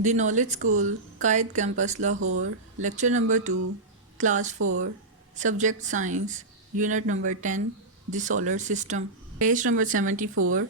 The Knowledge School, Qaid Campus, Lahore, Lecture number 2, Class 4, Subject Science, Unit number 10, The Solar System, page number 74.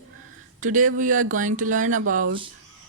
Today we are going to learn about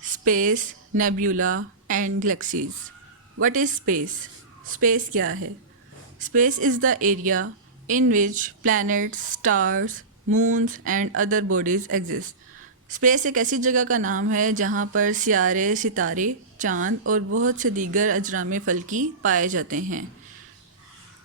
space, nebula, and galaxies. What is space? Space kya hai? Space is the area in which planets, stars, moons, and other bodies exist. Space एक ऐसी जगह का नाम है जहाँ पर सियारे, सितारे, चाँद और बहुत से दीगर अजराम फ़ल्की पाए जाते हैं.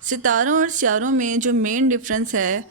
सितारों और सियारों में जो मेन डिफरेंस है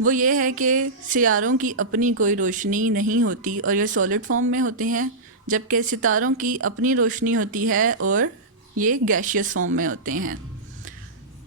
वो ये है कि सियारों की अपनी कोई रोशनी नहीं होती और ये सॉलिड फॉर्म में होते हैं, जबकि सितारों की अपनी रोशनी होती है और ये गैशियस फॉर्म में होते हैं.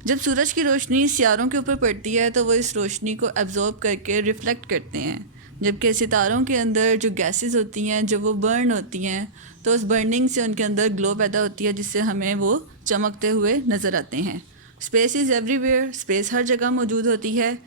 जब सूरज की रोशनी सियारों के ऊपर पड़ती है तो वो इस रोशनी को एब्जॉर्ब करके रिफ़्लेक्ट करते हैं, जबकि सितारों के अंदर जो गैसेस होती हैं जब वो बर्न होती हैं तो उस बर्निंग से उनके अंदर ग्लो पैदा होती है जिससे हमें वो चमकते हुए नज़र आते हैं. स्पेस इज़ एवरीवेयर, स्पेस हर जगह मौजूद होती है.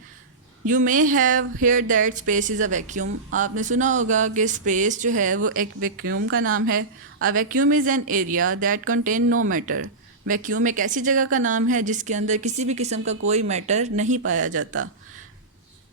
You may have hear that space is a vacuum. आपने सुना होगा कि स्पेस जो है वो एक वैक्यूम का नाम है. A vacuum is an area that contain no matter. Vacuum एक ऐसी जगह का नाम है जिसके अंदर किसी भी किस्म का कोई मैटर नहीं पाया जाता.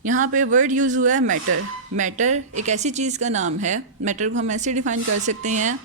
यहाँ पे वर्ड यूज़ हुआ है मैटर. मैटर एक ऐसी चीज़ का नाम है. मैटर को हम ऐसे डिफ़ाइन कर सकते हैं,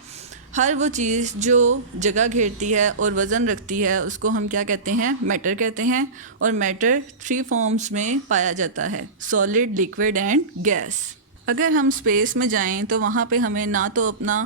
हर वो चीज़ जो जगह घेरती है और वज़न रखती है उसको हम क्या कहते हैं? मैटर कहते हैं. और मैटर 3 फॉर्म्स में पाया जाता है: सॉलिड, लिक्विड एंड गैस. अगर हम स्पेस में जाएं तो वहाँ पे हमें ना तो अपना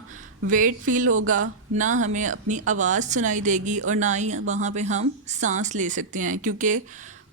वेट फील होगा, ना हमें अपनी आवाज़ सुनाई देगी और ना ही वहाँ पे हम सांस ले सकते हैं, क्योंकि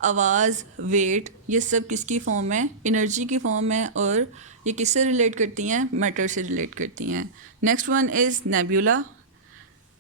आवाज़, वेट, ये सब किसकी फ़ॉर्म है? एनर्जी की फ़ॉर्म है. और ये किससे रिलेट करती हैं? मैटर से रिलेट करती हैं. Next one is nebula.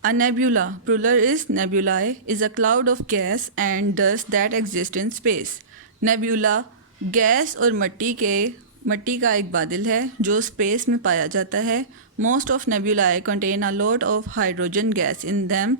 A nebula, plural is nebulae, is a cloud of gas and dust that exist in space. Nebula gas और मट्टी का एक बादल है जो स्पेस में पाया जाता है. Most of nebulae contain a lot of hydrogen gas in them.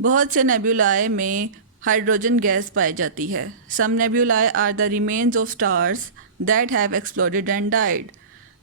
बहुत से nebulae में हाइड्रोजन गैस पाई जाती है. Some nebulae are the remains of stars that have exploded and died.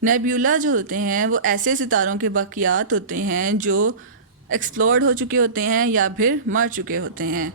Nebula जो होते हैं वो ऐसे सितारों के बाक़ियात होते हैं जो एक्सप्लोड हो चुके होते हैं या फिर मर चुके होते हैं.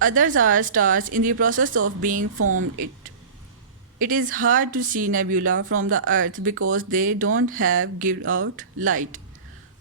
Others are stars in the process of being formed. It is hard to see nebula from the earth because they don't have give out light.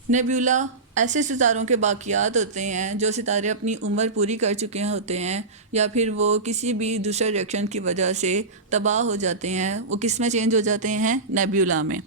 Nebula ऐसे सितारों के बाक़ियात होते हैं जो सितारे अपनी उम्र पूरी कर चुके होते हैं या फिर वो किसी भी दूसरे रिएक्शन की वजह से तबाह हो जाते हैं. वो किस में चेंज हो जाते हैं? नेब्यूला में.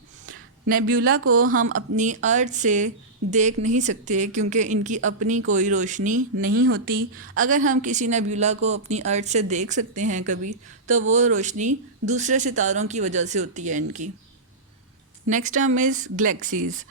नेब्यूला को हम अपनी अर्थ से देख नहीं सकते क्योंकि इनकी अपनी कोई रोशनी नहीं होती. अगर हम किसी नेब्यूला को अपनी अर्थ से देख सकते हैं कभी, तो वो रोशनी दूसरे सितारों की वजह से होती है इनकी. Next term is galaxies.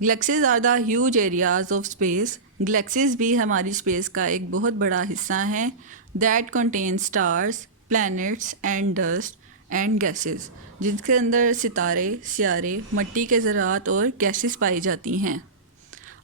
Galaxies are the huge areas of space. Galaxies भी हमारी स्पेस का एक बहुत बड़ा हिस्सा हैं. That contain stars, planets and dust and gases, जिनके अंदर सितारे, सियारे, मट्टी के ज़रात और गैसेस पाई जाती हैं.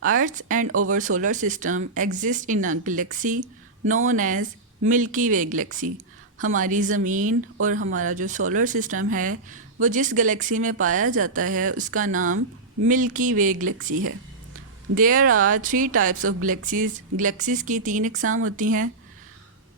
Earth and over solar system exist in a galaxy known as Milky Way galaxy. हमारी ज़मीन और हमारा जो सोलर सिस्टम है वो जिस गैलेक्सी में पाया जाता है उसका नाम मिल्की वे गैलेक्सी है. There are 3 types of galaxies. Galaxies की 3 इकसाम होती हैं.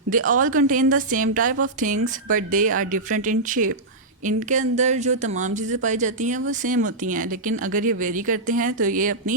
They all contain the same type of things but they are different in shape. इनके अंदर जो तमाम चीज़ें पाई जाती हैं वो सेम होती हैं, लेकिन अगर ये वेरी करते हैं तो ये अपनी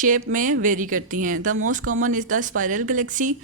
शेप में वेरी करती हैं. The most common is the spiral Galaxy.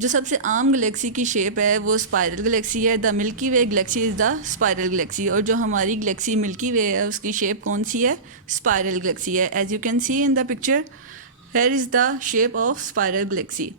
जो सबसे आम गैलेक्सी की शेप है वो स्पायरल गैलेक्सी है. The milky Way Galaxy is the spiral Galaxy. और जो हमारी गैलेक्सी मिल्की वे है उसकी शेप कौन सी है? स्पायरल गैलेक्सी है. As you can see in the picture, here is the shape of spiral galaxy.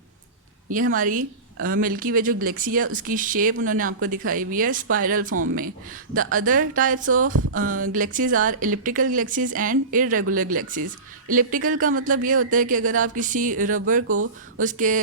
ये हमारी मिल्की वे जो गैलेक्सी है उसकी शेप उन्होंने आपको दिखाई हुई है स्पायरल फॉर्म में. The other types of galaxies are elliptical galaxies and irregular galaxies. Elliptical का मतलब ये होता है कि अगर आप किसी रबर को उसके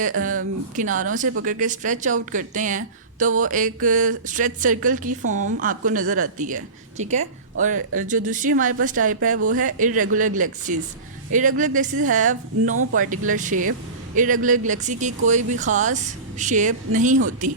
किनारों से पकड़ के स्ट्रेच आउट करते हैं तो वो एक स्ट्रेच सर्कल की फॉर्म आपको नज़र आती है. ठीक है. और जो दूसरी हमारे पास टाइप है वो है irregular galaxies. Irregular galaxies have no particular shape. Irregular galaxy की कोई भी ख़ास शेप नहीं होती.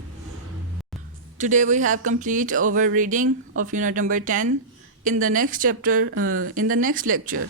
Today we have complete our reading of unit number 10. In the next lecture,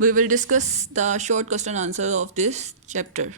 We will discuss the short question answer of this chapter.